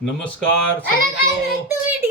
नमस्कार सभी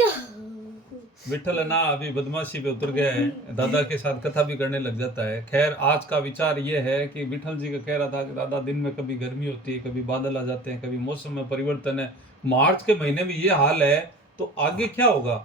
को। विठल है ना अभी बदमाशी पे उतर गया है, दादा के साथ कथा भी करने लग जाता है। खैर आज का विचार ये है कि विठल जी का कह रहा था कि दादा दिन में कभी गर्मी होती है, कभी बादल आ जाते हैं, कभी मौसम में परिवर्तन है। मार्च के महीने में ये हाल है तो आगे क्या होगा।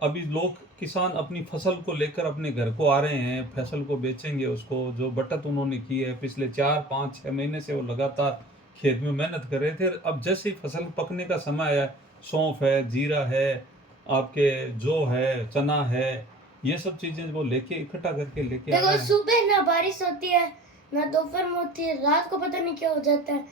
अभी लोग किसान अपनी फसल को लेकर अपने घर को आ रहे हैं, फसल को बेचेंगे, उसको जो बचत उन्होंने की है पिछले 4 5 6 महीने से वो लगातार खेत में मेहनत कर रहे थे। अब जैसे ही फसल पकने का समय आया, सौंफ है, जीरा है, आपके जो है, चना है, ये सब चीजें वो लेके इकट्ठा करके लेके आ देखो रहे हैं। सुबह ना बारिश होती है ना दोपहर में होती है, रात को पता नहीं क्या हो जाता है,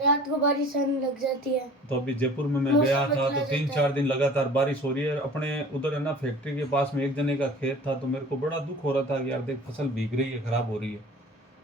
रात को बारिश आने लग जाती है। तो अभी जयपुर में मैं मौसम गया था बदला तो जाता 3 4 दिन लगातार बारिश हो रही है। अपने उधर है ना फैक्ट्री के पास में एक जने का खेत था, तो मेरे को बड़ा दुख हो रहा था कि यार देख फसल भीग रही है, खराब हो रही है।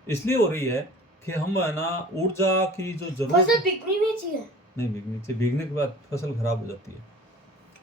इसलिए हो रही है कि हम है ना ऊर्जा की जो फसल जरूरत बिकनी नहीं चाहिए। नहीं भीगनी चाहिए। भीगने के बाद फसल खराब हो जाती है।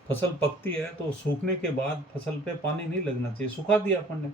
फसल पकती है तो सूखने के बाद फसल पे पानी नहीं लगना चाहिए। सुखा दिया अपन ने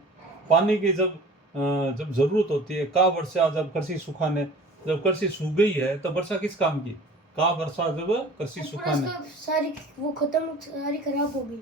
पानी की जब जरूरत होती है। का वर्षा जब कृषि सुखाने, जब कृषि सूख गई है तो वर्षा किस काम की। का वर्षा जब कृषि सुखाने सारी वो खत्म, सारी खराब हो गई।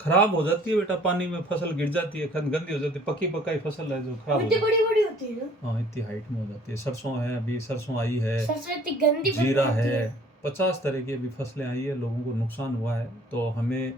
खराब हो जाती है बेटा। पानी में फसल गिर जाती है, गंदी हो जाती है। पक्की पकाई फसल है जो खराब हो इतनी जाती बड़ी बड़ी होती है ना। है। हाँ इतनी हाइट में हो जाती है। सरसों है, अभी सरसों आई है, सबसे इतनी गंदी बड़ी जीरा होती है, 50 तरह की अभी फसलें आई है। लोगों को नुकसान हुआ है। तो हमें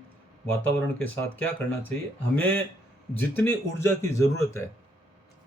वातावरण के साथ क्या करना चाहिए, हमें जितनी ऊर्जा की ज़रूरत है,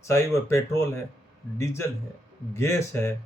चाहे वह पेट्रोल है, डीजल है, गैस है,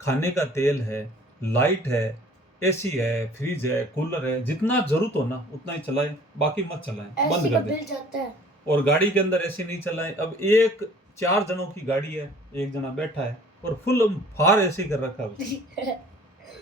खाने का तेल है, लाइट है, एसी है, फ्रिज है, कूलर है, जितना जरूरत हो ना उतना ही चलाएं, बाकी मत चलाएं, बंद ऐसी का कर दें। बिल जाता है। और गाड़ी के अंदर एसी नहीं चलाएं। अब एक 4 जनों की गाड़ी है, एक जना बैठा है और फुल फार एसी कर रखा है उसने।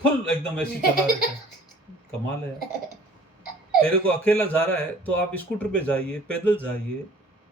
फुल एकदम एसी चला रखा है। कमाल है यार। तेरे को अकेला जा रहा है तो आप स्कूटर पे जाइए, पैदल जाइए,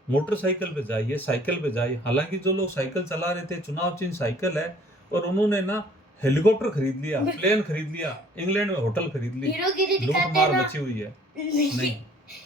मोटरसाइकिल पे जाइए, साइकिल पे जाइए। हालांकि जो लोग साइकिल चला रहे थे, चुनाव चिन्ह साइकिल है, और उन्होंने ना हेलीकॉप्टर खरीद लिया, प्लेन खरीद लिया, इंग्लैंड में होटल खरीद ली, हीरोगिरी लूट दिखाते मार हैं ना। मची हुई है। नहीं,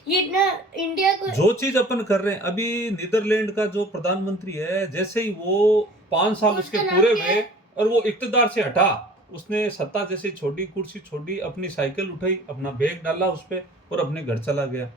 ये ना इंडिया को जो चीज अपन कर रहे हैं, अभी नीदरलैंड का जो प्रधानमंत्री है, जैसे ही वो 5 साल उसके उसका नाम पूरे क्या हुए है? और वो इक्तदार से हटा, उसने सत्ता जैसे छोड़ी, कुर्सी छोड़ी, अपनी साइकिल उठाई, अपना बैग डाला उस पे और अपने घर चला गया।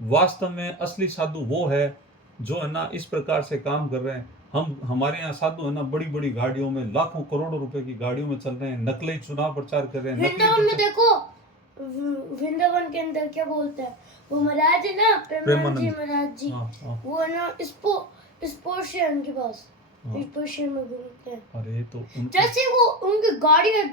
वास्तव में असली साधु वो है जो है ना इस प्रकार से काम कर रहे हैं। हम हमारे यहाँ साधु है ना बड़ी बड़ी गाड़ियों में, लाखों करोड़ों रुपए की गाड़ियों में चल रहे हैं, नकली चुनाव प्रचार कर रहे हैं, नकली वृंदावन में प्रचार। देखो, वृंदावन के अंदर क्या बोलते हैं वो महाराज है ना, प्रेमानंद जी महाराज जी। हाँ हाँ वो है ना स्पोर्ट्स है उनके पास, हाँ। स्पोर्ट्स में घूमते हैं। अरे तो जैसे वो उनकी गाड़ियां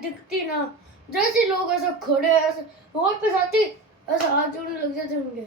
दिखती ना, जैसे लोग ऐसे खड़े ऐसे रोड पे जाती ऐसे हाथ जोड़ने लग जाते उनके।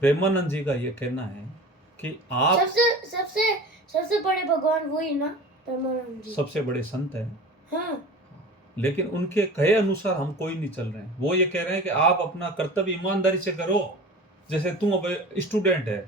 प्रेमानंद जी का ये कहना है कि आप सबसे सबसे सबसे बड़े भगवान वही ना, प्रेमानंद जी। सबसे बड़े संत हैं, हाँ लेकिन उनके कहे अनुसार हम कोई नहीं चल रहे हैं। वो ये कह रहे हैं कि आप अपना कर्तव्य ईमानदारी से करो। जैसे तू अब स्टूडेंट है,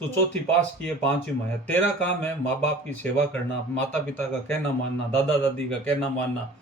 तू 4वीं पास की है, 5वीं में है, तेरा काम है माँ बाप की सेवा करना, माता पिता का कहना मानना, दादा दादी का कहना मानना,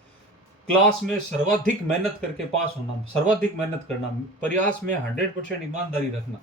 क्लास में सर्वाधिक मेहनत करके पास होना, सर्वाधिक मेहनत करना, प्रयास में 100% ईमानदारी रखना।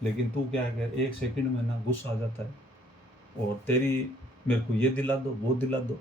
लेकिन तू क्या है, 1 सेकंड में ना गुस्सा आ जाता है और तेरी मेरे को ये दिला दो, वो दिला दो।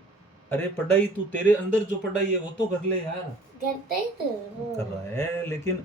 अरे पढ़ाई, तू तेरे अंदर जो पढ़ाई है वो तो कर ले यार। करते ही तो कर रहा है, लेकिन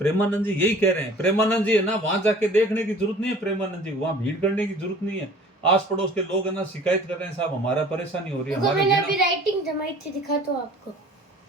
प्रेमानंद जी यही कह रहे हैं। प्रेमानंद जी है ना, वहां जाके देखने की जरूरत नहीं है। प्रेमानंद जी वहां भीड़ करने की जरूरत नहीं है। आस पड़ोस के लोग है ना शिकायत कर रहे हैं, साहब हमारा परेशानी हो रही है, देखो हमारे मैंने बिना। अभी राइटिंग जमाई थी, दिखाता हूँ आपको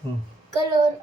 हाँ। कल। और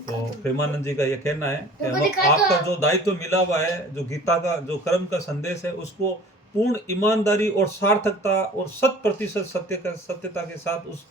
तो प्रेमानंद जी का यह कहना है कि देखो दिखाता आपका हूँ। जो दायित्व मिला हुआ है, जो गीता का जो कर्म का संदेश है, उसको पूर्ण ईमानदारी और सार्थकता और 100% सत्यता के साथ उस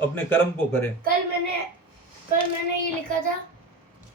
अपने कर्म को करें। कल मैंने ये लिखा था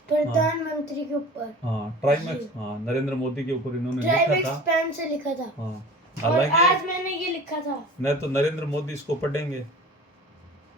प्रधानमंत्री के ऊपर। हाँ ट्राइमेक्स, हाँ नरेंद्र मोदी के ऊपर इन्होंने लिखा ट्राइमेक्स था। पेन से लिखा था। हाँ और हालांकि आज मैंने ये लिखा था। न तो नरेंद्र मोदी इसको पढ़ेंगे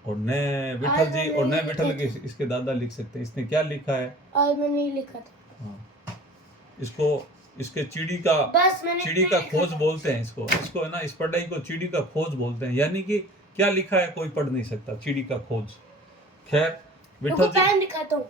और न विठल आज जी मैंने और न ये विठल लिखा के इसके दादा लिख सकते हैं। इसने क्या लिखा है? आज मैंने ये लिखा था। हाँ इसको, इसके चिड़ी का, बस मैंने चिड़ी इतना का लिखा खोज था। बोलते हैं इसको। इसको है ना, इस पढ़ाई को चिड़ी का खोज बोलते हैं। यानी कि क्या लिखा है कोई पढ़ नहीं सकता, चिड़ी का खोज। खैर रुको विठल जी, पेन दिखाता हूँ।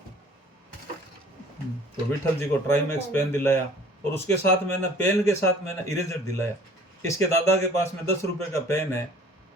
तो विठल जी को ट्राइमेक्स पेन दिलाया और उसके साथ मैंने पेन के साथ मैंने इरेजर दिलाया। इसके दादा के पास में 10 रुपए का पेन है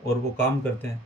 और वो काम करते हैं।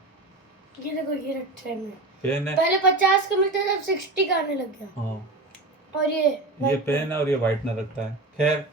ये देखो ये रखा है मैं। पेन है। पहले 50 का मिलता था, अब 60 का आने लग गया। हाँ, और ये पेन है और ये व्हाइटनर रखता है। खैर,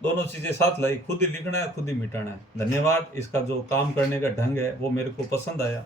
दोनों चीजें साथ लाई, खुद ही लिखना है, खुद ही मिटाना है। धन्यवाद। इसका जो काम करने का ढंग है वो मेरे को पसंद आया,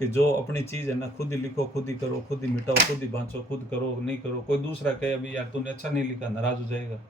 कि जो अपनी चीज है ना, खुद ही लिखो, खुद ही करो, खुद ही मिटाओ, खुद ही बांचो, खुद करो, नहीं करो। कोई दूसरा कहे अभी यार तूने अच्छा नहीं लिखा, नाराज हो जाएगा,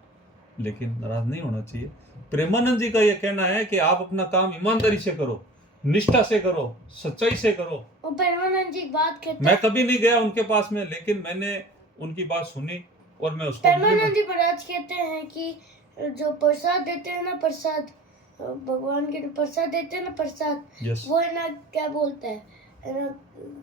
लेकिन नाराज नहीं होना चाहिए। प्रेमानंद जी का यह कहना है कि आप अपना काम ईमानदारी से करो, निष्ठा से करो, सच्चाई से करो। और परमानंद जी बात कहते मैं कभी नहीं गया उनके पास में, लेकिन मैंने उनकी बात सुनी और मैं उसको परमानंद जी महाराज कहते हैं कि जो प्रसाद देते हैं ना, प्रसाद भगवान के प्रसाद देते हैं ना, प्रसाद, यस, वो है ना, क्या बोलते हैं, है ना,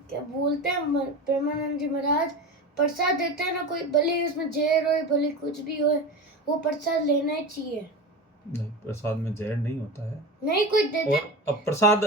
क्या बोलते हैं परमानंद जी महाराज, प्रसाद देते हैं ना, कोई भले ही उसमें जहर हो, भले कुछ भी हो, वो प्रसाद लेना ही चाहिए। नहीं, प्रसाद में जहर नहीं होता है। नहीं, कोई देते, और अब प्रसाद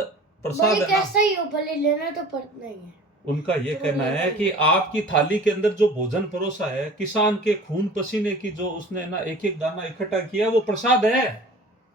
भले है ना, कैसा ही हो, भले लेना तो पड़ता नहीं है। उनका ये कहना है कि आपकी थाली के अंदर जो भोजन परोसा है, किसान के खून पसीने की जो उसने ना एक एक दाना इकट्ठा किया, वो प्रसाद है,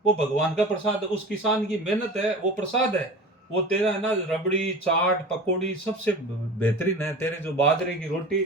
वो भगवान का प्रसाद है। उस किसान की मेहनत है, वो प्रसाद है। वो तेरा है ना, रबड़ी, चाट, पकौड़ी सबसे बेहतरीन है। तेरे जो बाजरे की रोटी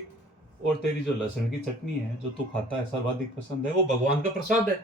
और तेरी जो लहसुन की चटनी है, जो तू खाता है, सर्वाधिक पसंद है, वो भगवान का प्रसाद है।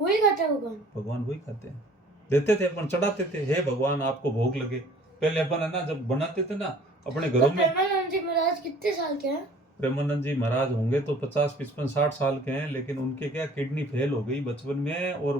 वही खाता है भगवान वही खाते हैं। देते थे, अपन चढ़ाते थे, हे भगवान आपको भोग लगे। पहले अपन है ना, जब बनाते थे ना अपने घरों में। प्रेमानंद जी महाराज कितने साल के हैं? प्रेमानंद जी महाराज होंगे तो 50, 55, 60 साल के हैं, लेकिन उनके क्या किडनी फेल हो गई बचपन में, और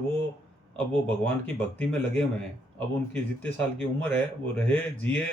वो भगवान की भक्ति में लगे हुए हैं। अब उनकी जितने साल की उम्र है, वो रहे, जिए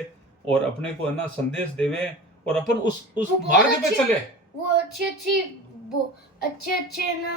और अपने को है ना संदेश देवे, और अपन उस मार्ग पे चले। वो अच्छे ना,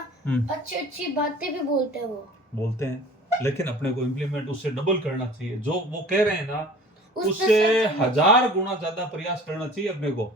अच्छी बातें भी बोलते हैं, वो बोलते हैं, लेकिन अपने को इम्प्लीमेंट उससे डबल करना चाहिए। जो वो कह रहे हैं ना, उससे 1000 गुना ज्यादा प्रयास करना चाहिए अपने को।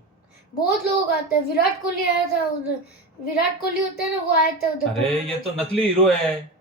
बहुत लोग आते हैं, विराट कोहली आया था उधर, विराट कोहली होते हैं ना, वो आए थे उधर। अरे ये तो नकली हीरो है,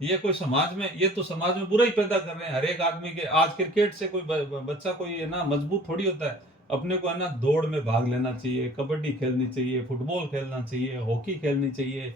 ये कोई समाज में, ये तो समाज में बुराई पैदा कर रहे हैं हर एक आदमी के। आज क्रिकेट से कोई बच्चा कोई है ना मजबूत थोड़ी होता है। अपने को है ना दौड़ में भाग लेना चाहिए, कबड्डी खेलनी चाहिए, फुटबॉल खेलना चाहिए, हॉकी खेलनी चाहिए।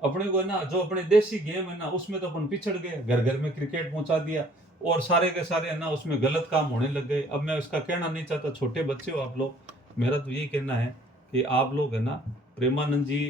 अपने को है ना, जो अपने देसी गेम है ना, उसमें तो अपन पिछड़ गए, घर घर में क्रिकेट पहुंचा दिया, और सारे के सारे है ना उसमें गलत काम होने लग गए। अब मैं इसका कहना नहीं चाहता, छोटे बच्चे हो आप लोग, मेरा तो यही कहना है कि आप लोग है ना, प्रेमानंद जी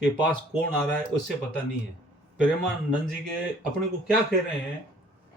के पास कौन आ रहा है उससे पता नहीं है। प्रेमानंद जी के अपने को क्या कह रहे हैं,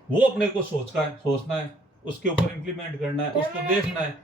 वो अपने को सोचना है, उसके ऊपर इम्प्लीमेंट करना है, उसको देखना है।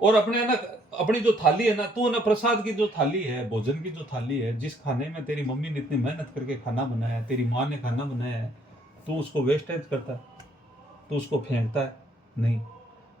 और अपने ना, अपनी जो थाली है ना, तू ना प्रसाद की जो थाली है, भोजन की जो थाली है, जिस खाने में तेरी मम्मी ने इतनी मेहनत करके खाना बनाया है, तेरी माँ ने खाना बनाया है, तू उसको वेस्टेज करता है, तू उसको फेंकता है नहीं।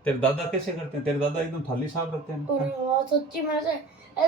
तेरे दादा कैसे करते हैं? तेरे दादा एकदम थाली साफ रखते हैं। और सच्ची में ऐसा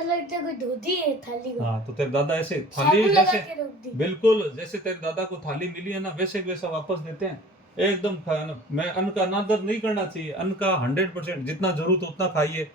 लगता है कोई धोती है थाली को। हाँ, तो तेरे दादा ऐसे थाली जैसे, के बिल्कुल जैसे तेरे दादा को थाली मिली है ना, वैसे वैसा वापस देते हैं एकदम। मैं अन्न का अनादर नहीं करना चाहिए। अन्न का 100% जितना जरूरत उतना खाइए,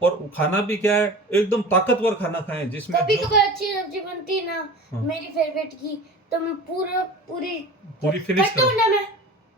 और खाना भी क्या है, एकदम ताकतवर खाना खाएं, जिसमें कभी कभी अच्छी सब्जी बनती है ना, मेरी फेवरेट की, तो मैं पूरी फिनिश करता हूं ना मैं।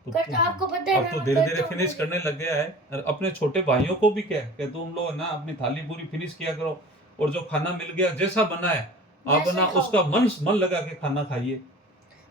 आपको पता है अब तो धीरे धीरे फिनिश करने लग गया है। और अपने छोटे भाइयों को भी क्या है कि तुम लोग ना अपनी थाली पूरी फिनिश किया करो, और जो खाना मिल गया जैसा बना है आप ना उसका मन लगा के खाना खाइए।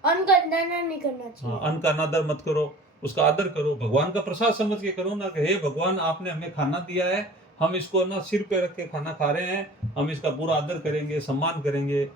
अन्न का अनादर नहीं करना चाहिए। अन्न का अनादर मत करो, उसका आदर करो, भगवान का प्रसाद समझ के करो ना, कि हे भगवान आपने हमें खाना दिया है, हम इसको ना सिर पे रख के खाना खा रहे हैं, हम इसका पूरा आदर करेंगे, सम्मान करेंगे,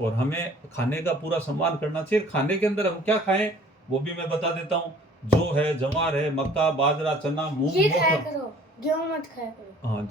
और हमें खाने का पूरा सम्मान करना चाहिए। खाने के अंदर हम क्या खाएं वो भी मैं बता देता हूँ। जो है जवार है, मक्का, बाजरा, चना, मूंग, ये खाया करो, गेहूं मत खाया करो। हाँ,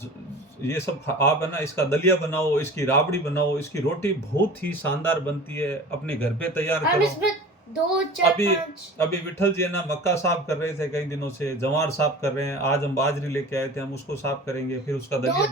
ये सब आप है ना, इसका दलिया बनाओ, इसकी राबड़ी बनाओ, इसकी रोटी बहुत ही शानदार बनती है, अपने घर पे तैयार करो। इसमें 2, 4, 5 अभी विठल जी है ना मक्का साफ कर रहे थे कई दिनों से, जवार साफ कर रहे हैं, आज हम बाजरी लेके आए थे, हम उसको साफ करेंगे, फिर उसका दलिया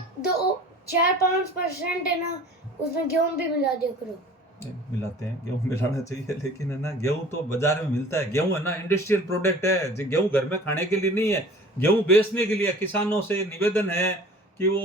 4-5% है ना, उसमें गेहूं भी मिला दिया करो। मिलाते हैं, गेहूं मिलाना चाहिए, लेकिन है ना गेहूं तो बाजार में मिलता है। गेहूं है ना इंडस्ट्रियल प्रोडक्ट है, गेहूं घर में खाने के लिए नहीं है, गेहूं बेचने के लिए। किसानों से निवेदन है कि वो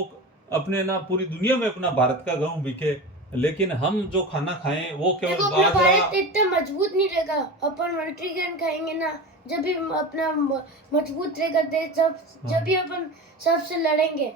अपने ना पूरी दुनिया में अपना भारत का गेहूं बिके, लेकिन हम जो खाना खाएं वो केवल बाजरा। भारत इतना मजबूत नहीं रहेगा, अपन मल्टीग्रेन खाएंगे ना, जब भी अपना मजबूत रहेगा देश, जब भी अपन सबसे लड़ेंगे।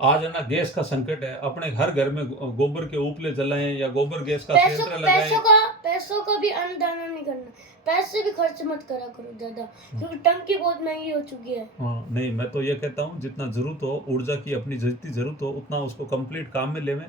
आज है ना गैस का संकट है, अपने हर घर में गोबर के उपले जलाएं या गोबर गैस का पैसों संयंत्र लगाएं। पैसों का भी अन्नदान नहीं करना, पैसे भी खर्च मत करा करो ज्यादा, क्योंकि टंकी बहुत महंगी हो चुकी है। हाँ नहीं, मैं तो ये कहता हूँ जितना जरूरत हो ऊर्जा की, अपनी जितनी जरूरत हो उतना उसको कंप्लीट काम में लेवें,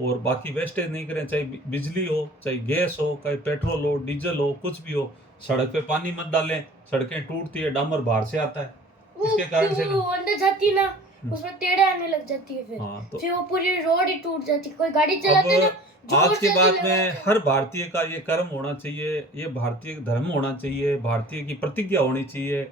और बाकी वेस्टेज नहीं करें। चाहे बिजली हो, चाहे गैस हो, चाहे पेट्रोल हो, डीजल हो, कुछ भी हो। सड़क पे पानी मत डालें, सड़कें टूटती है, डामर बाहर से आता है, इसके कारण से वो अंदर जाती है ना, उसमें टेढ़े आने लग जाती है, हाँ, तो फिर वो पूरी रोड ही टूट जाती है। कोई गाड़ी चलाते है ना, अब जोर आज के से बाद चलाते में हैं। हर भारतीय का ये कर्म होना चाहिए, ये भारतीय धर्म होना चाहिए, भारतीय की प्रतिज्ञा होनी चाहिए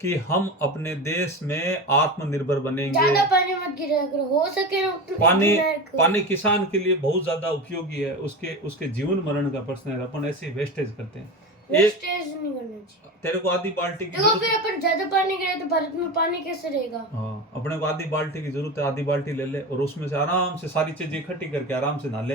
कि हम अपने देश में आत्मनिर्भर बनेंगे। ज्यादा पानी मत गिराया करो, हो सके ना उतना पानी गिराया करो। पानी किसान के लिए बहुत ज्यादा उपयोगी है, उसके जीवन मरण का प्रश्न है, अपन ऐसे वेस्टेज करते हैं। एक वेस्टेज नहीं करना चाहिए। तेरे को आधी बाल्टी की देखो जरूरत, फिर अपन ज्यादा पानी गिराए तो भारत में पानी कैसे रहेगा? हाँ अपने को आधी बाल्टी की जरूरत है, आधी बाल्टी ले ले और उसमें से आराम से सारी चीजें इकट्ठी करके आराम से नहा ले।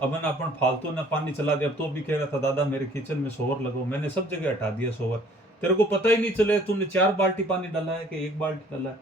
अब ना अपन फालतू ना पानी चला दिया। अब तो भी कह रहा था दादा मेरे किचन में शोवर लगो, मैंने सब जगह हटा दिया शोवर, तेरे को पता ही नहीं चले तूने 4 बाल्टी पानी डाला है कि 1 बाल्टी डाला है।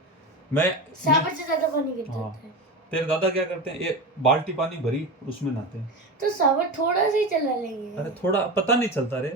मैं सावर से ज्यादा पानी गिर हाँ, जाता है। तेरे दादा क्या करते हैं, एक बाल्टी पानी भरी उसमें नहाते हैं। तो सावर थोड़ा सा ही चला लेंगे। अरे थोड़ा पता नहीं चलता रे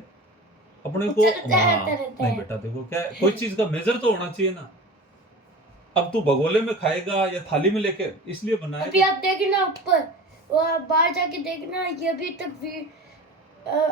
अपने वो को। चलता हाँ, रहता नहीं है। बेटा देखो क्या है, कोई चीज का मेजर तो होना चाहिए ना। अब तू भगोले में खाएगा या थाली में लेके, इसलिए अभी बनाया। आप देखना ऊपर, वो आप बाहर जाके देखना, ये अभी तक भी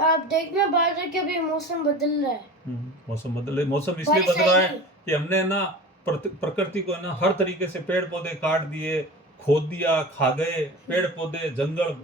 आप देखना बाहर जाके अभी मौसम बदल रहा है। मौसम बदल, मौसम इसलिए बारिश बदल रहा है आएगी। कि हमने ना प्रकृति को ना हर तरीके से पेड़ पौधे काट दिए, खोद दिया, खा गए पेड़ पौधे, जंगल,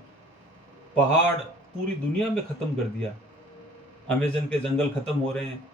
पहाड़ पूरी दुनिया में खत्म कर दिया। अमेजन के जंगल खत्म हो रहे हैं।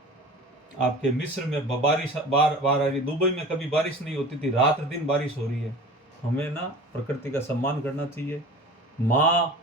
आपके मिस्र में बारिश बार बार आ रही, दुबई में कभी बारिश नहीं होती थी, रात दिन बारिश हो रही है। हमें ना प्रकृति का सम्मान करना चाहिए। माँ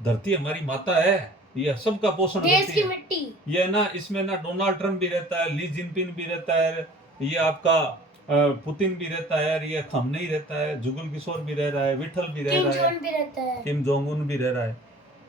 धरती हमारी माता है, ये सबका पोषण देश करती की है। मिट्टी। ये ना इसमें ना डोनाल्ड ट्रम्प भी रहता है, ली जिनपिंग भी रहता है, ये आपका पुतिन भी रहता है, ये खमनेई रहता है, जुगल किशोर भी रह रहा है, विठल भी रह किम रहा है, जोन भी रहता है। किम जोंग उन भी रह रहा है,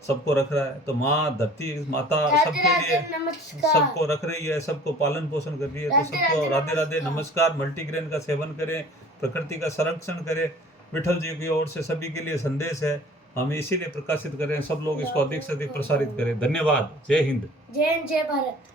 सबको रख रहा है। तो माँ धरती माता राधे सबके राधे लिए नमस्कार। सबको रख रही है, सबको पालन पोषण कर रही है। तो राधे सबको राधे राधे राधे नमस्कार। नमस्कार। मल्टीग्रेन का सेवन करें, प्रकृति का संरक्षण करें। विठल जी की ओर से सभी के लिए संदेश है, हम इसीलिए प्रकाशित करें, सब लोग इसको अधिक से अधिक प्रसारित करें। धन्यवाद। जय हिंद। जय हिंद, जय भारत।